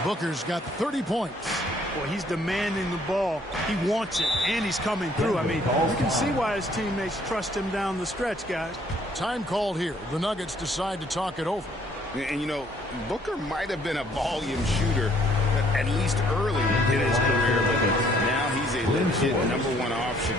Booker's got 30 points. Boy, he's demanding the ball. He wants it, and he's coming through. I mean, you can see why his teammates trust him down the stretch, guys. Time called here. The Nuggets decide to talk it over. And, you know, Booker might have been a volume shooter at least early in his career, but now he's a legit #1 option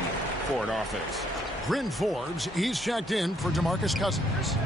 for an offense. Bryn Forbes, he's checked in for DeMarcus Cousins.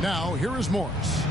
Now, here is Morris.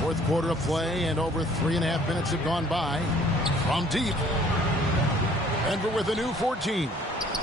Fourth quarter of play, and over 3.5 minutes have gone by. From deep. Denver with a new 14.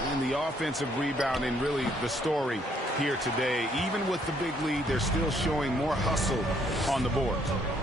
And the offensive rebounding, really the story here today. Even with the big lead, they're still showing more hustle on the board.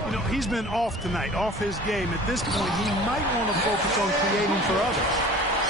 You know, he's been off tonight, off his game. At this point, he might want to focus on creating for others.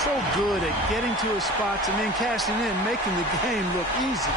So good at getting to his spots and then cashing in, making the game look easy.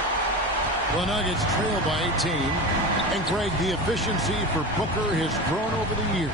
The Nuggets trail by 18. And Greg, the efficiency for Booker has grown over the years.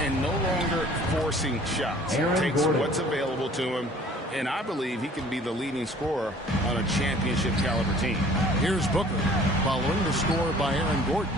And no longer forcing shots. Takes what's available to him And I believe he can be the leading scorer on a championship caliber team. Here's Booker following the score by Aaron Gordon.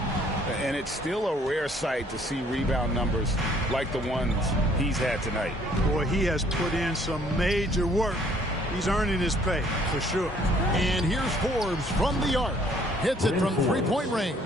And it's still a rare sight to see rebound numbers like the ones he's had tonight. Boy, he has put in some major work. He's earning his pay, for sure. And here's Forbes from the arc. Hits it from three-point range.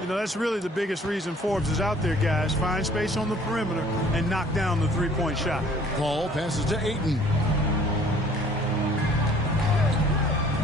You know, that's really the biggest reason Forbes is out there, guys. Find space on the perimeter and knock down the three-point shot. Ball passes to Ayton.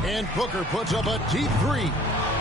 And Booker puts up a deep three.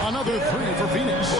Another three for Phoenix.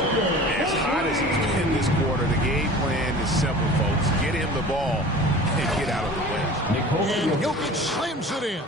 As hot as he's been this quarter, the game plan is simple, folks. Get him the ball and get out of the way. And Jokic slams it in.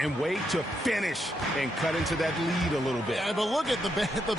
And wait to finish and cut into that lead a little bit. Yeah, but look at the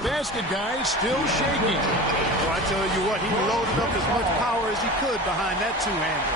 basket, guys, still shaking. Well, I tell you what, he loaded up as much power as he could behind that two-hander.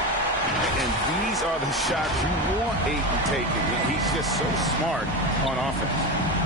And these are the shots you want Ayton taking. He's just so smart on offense.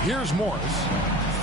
Here's Morris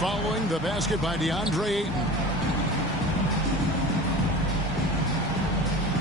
following the basket by DeAndre Ayton.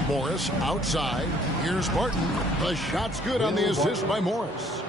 Morris outside. Here's Barton. The shot's good on the assist by Morris.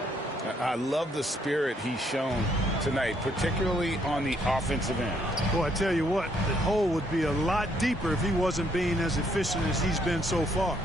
I love the spirit he's shown tonight, particularly on the offensive end. Boy, I tell you what, the hole would be a lot deeper if he wasn't being as efficient as he's been so far.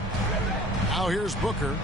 Now here's Booker.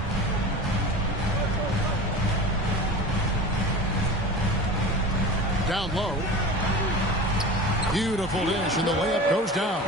Down low. Beautiful dish, and the layup goes down.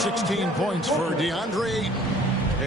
16 points for DeAndre Ayton.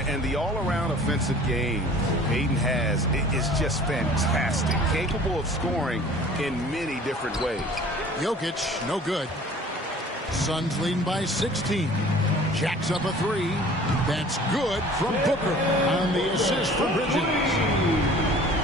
And the all-around offensive game Ayton has is just fantastic. Capable of scoring in many different ways. Jokic, no good. Suns leading by 16. Jacks up a three. That's good from Booker on the assist for Bridges.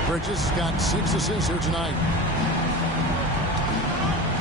Bridges got 6 assists here tonight.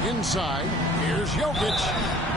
Inside, here's Jokic.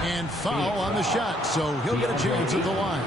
And foul on the shot, so he'll get a chance at the line.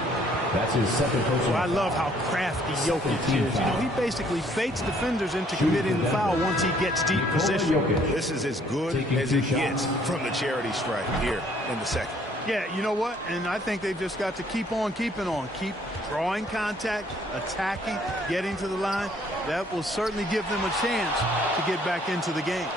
That's his second personal. I love how crafty Jokic is. You know, he basically fakes defenders into committing the foul once he gets deep position. This is as good as it gets from the charity stripe here in the second. Yeah, you know what? And I think they've just got to keep on keeping on. Keep drawing contact, attacking, getting to the line. That will certainly give them a chance to get back into the game.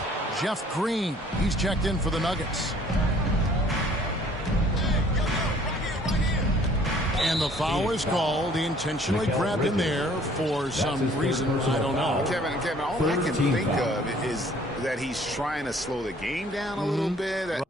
Jeff Green, he's checked in for the Nuggets. And the foul is called. He intentionally grabbed in there for some reason. I don't know. Kevin, all I can think of is that he's trying to slow the game down a little bit.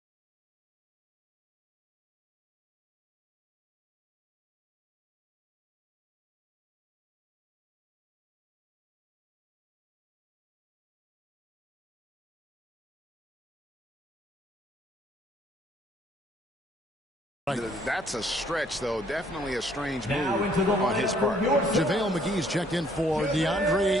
Right. That's a stretch, though. Definitely a strange move on his part. JaVale McGee's checked in for DeAndre.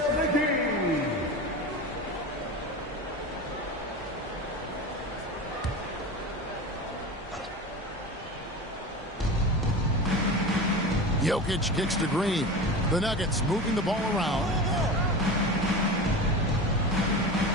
Jokic kicks to Green. The Nuggets moving the ball around.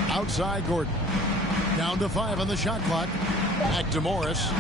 Outside Gordon. Down to 5 on the shot clock. Back to Morris.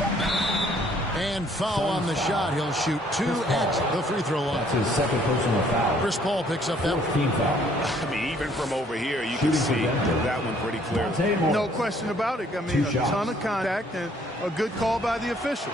And foul on the shot. He'll shoot 2 at the free throw line. That's his second personal foul. Chris Paul picks up that team foul. I mean, even from over here, you can see that one pretty clearly. No question about it. I mean, a ton of contact and a good call by the official.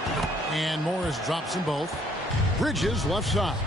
And Morris drops them both. Bridges left side.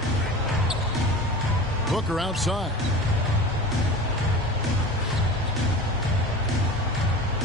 Booker outside.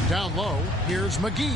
Down low, here's McGee.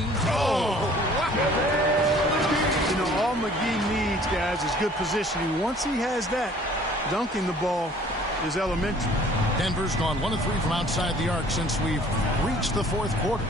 You know, all McGee needs, guys, is good positioning. Once he has that, dunking the ball is elementary. Denver's gone 1 of 3 from outside the arc since we've reached the 4th quarter.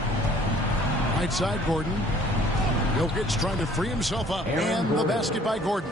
Right side, Gordon. Jokic trying to free himself up. And the basket by Gordon.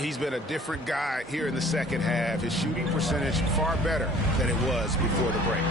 He's been a different guy here in the second half. His shooting percentage far better than it was before the break.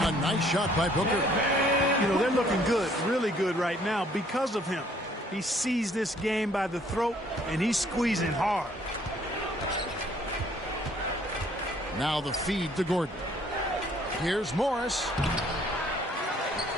A nice shot by Booker. You know, they're looking good, really good right now because of him. He sees this game by the throat, and he's squeezing hard. Now the feed to Gordon. Here's Morris.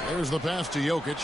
There's the pass to Jokic.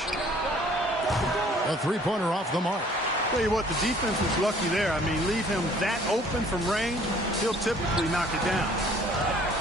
A three-pointer off the mark. Tell you what, the defense was lucky there. I mean, leave him that open from range, he'll typically knock it down.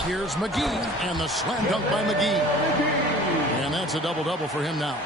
Here's McGee, and the slam dunk by McGee. And that's a double-double for him now.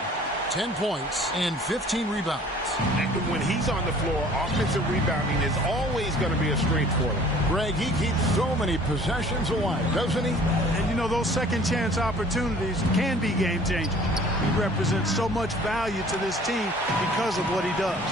10 points and 15 rebounds. And when he's on the floor, offensive rebounding is always going to be a strength for him. Greg, he keeps so many possessions alive, doesn't he? And, you know, those second-chance opportunities can be game-changing. He represents so much value to this team because of what he does.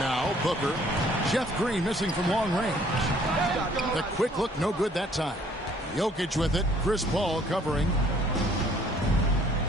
Now Booker. Jeff Green missing from long range. The quick look, no good that time. Jokic with it. Chris Paul covering.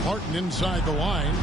Martin inside the line.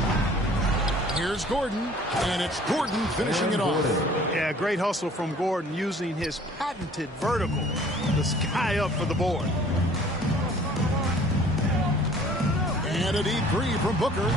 Here's Gordon, and it's Gordon finishing it off. Yeah, great hustle from Gordon using his patented vertical. The sky up for the board. And a deep three from Booker.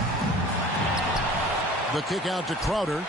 The kick out to Crowder.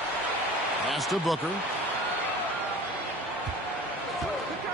Pass to Booker.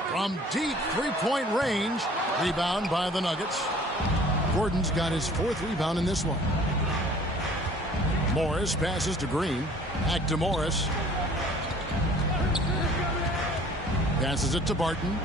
From deep three-point range. Rebound by the Nuggets. Gordon's got his fourth rebound in this one. Morris passes to Green. Back to Morris. Passes it to Barton.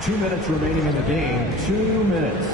2 minutes remaining in the game. 2 minutes.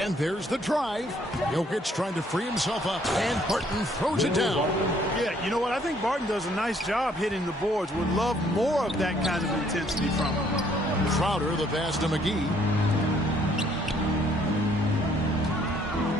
And there's the drive. Jokic trying to free himself up. And Barton throws it down. Yeah, you know what? I think Barton does a nice job hitting the boards. Would love more of that kind of intensity from him. Crowder, the pass to McGee.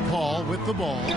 Paul with the ball. They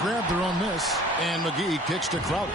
grab their own miss, and McGee kicks to Crowder.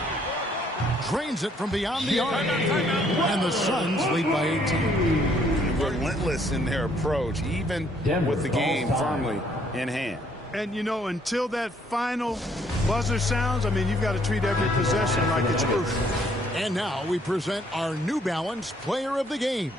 Drains it from beyond the arc. And the Suns lead by 18. Relentless in their approach, even with the game firmly in hand. And, you know, until that final buzzer sounds, I mean, you've got to treat every possession like it's crucial. And now we present our New Balance Player of the Game,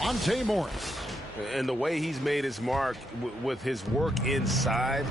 Monte Morris. And the way he's made his mark with his work inside,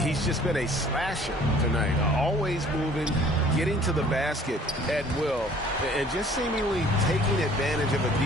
he's just been a slasher tonight. Always moving, getting to the basket at will, and just seemingly taking advantage of a D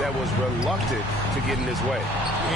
that was reluctant to get in his way.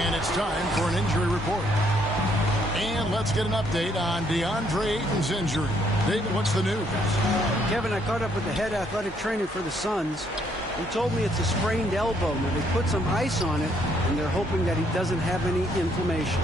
And it's time for an injury report. And let's get an update on DeAndre Ayton's injury. David, what's the news? Kevin, I caught up with the head athletic trainer for the Suns. He told me it's a sprained elbow. Now, they put some ice on it, and they're hoping that he doesn't have any inflammation.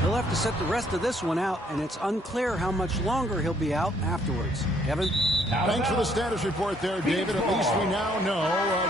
He'll have to sit the rest of this one out, and it's unclear how much longer he'll be out afterwards. Kevin? Thanks for the status report there, David. At least we now know,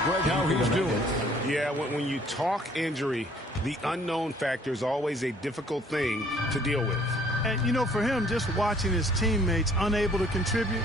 Greg, how he's doing. Yeah, when you talk injury, the unknown factor is always a difficult thing to deal with. And, you know, for him, just watching his teammates unable to contribute,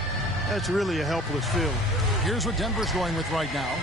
that's really a helpless feeling. Here's what Denver's going with right now.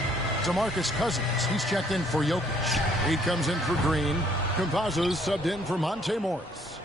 DeMarcus Cousins, he's checked in for Jokic. He comes in for Green. Campazzo's subbed in for Monte Morris.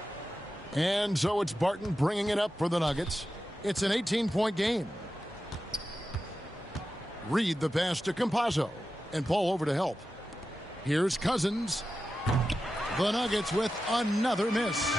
And so it's Barton bringing it up for the Nuggets. It's an 18-point game. Reed the pass to Campazzo. And Paul over to help. Here's Cousins. The Nuggets with another miss.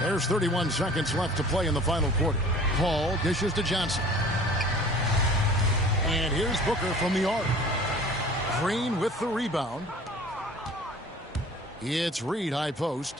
There's 31 seconds left to play in the final quarter. Paul dishes to Johnson. And here's Booker from the arc. Green with the rebound. It's Reed high post.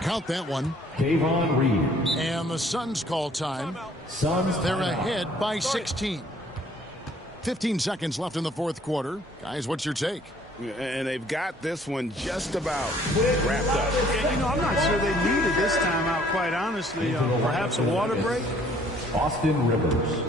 Count that one. Davon Reed. And the Suns call time. Suns. They're ahead by 16. 15 seconds left in the fourth quarter. Guys, what's your take? And they've got this one just about wrapped up. And, you know, I'm not sure they needed this timeout, quite honestly. Perhaps a water break. Austin Rivers.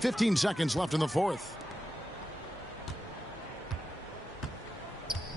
15 seconds left in the fourth.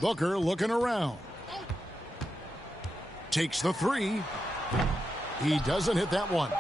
Booker looking around. Takes the three. He doesn't hit that one.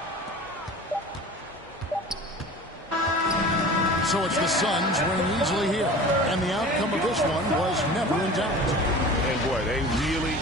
So it's the Suns winning easily here. And the outcome of this one was never in doubt. And boy, they really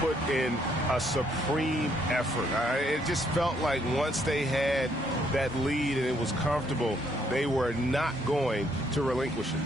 put in a supreme effort. It just felt like once they had that lead and it was comfortable, they were not going to relinquish it.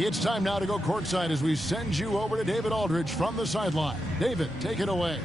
It's time now to go courtside as we send you over to David Aldridge from the sideline. David, take it away.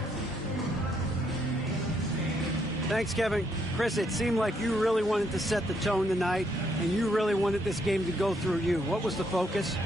Thanks, Kevin. Chris, it seemed like you really wanted to set the tone tonight, and you really wanted this game to go through you. What was the focus?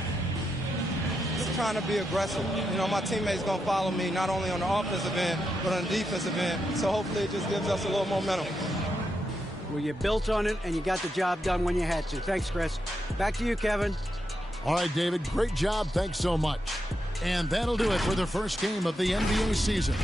Just trying to be aggressive. You know, my teammates going to follow me not only on the offensive end, but on the defensive end. So hopefully it just gives us a little momentum. Well, you built on it, and you got the job done when you had to. Thanks, Chris. Back to you, Kevin. All right, David, great job. Thanks so much. And that'll do it for the first game of the NBA season.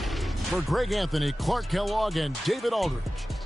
For Greg Anthony, Clark Kellogg, and David Aldridge,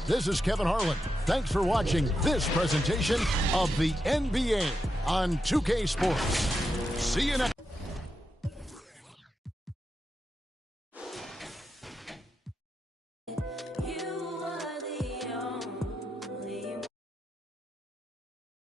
this is Kevin Harlan. Thanks for watching this presentation of the NBA on 2K Sports. See you next.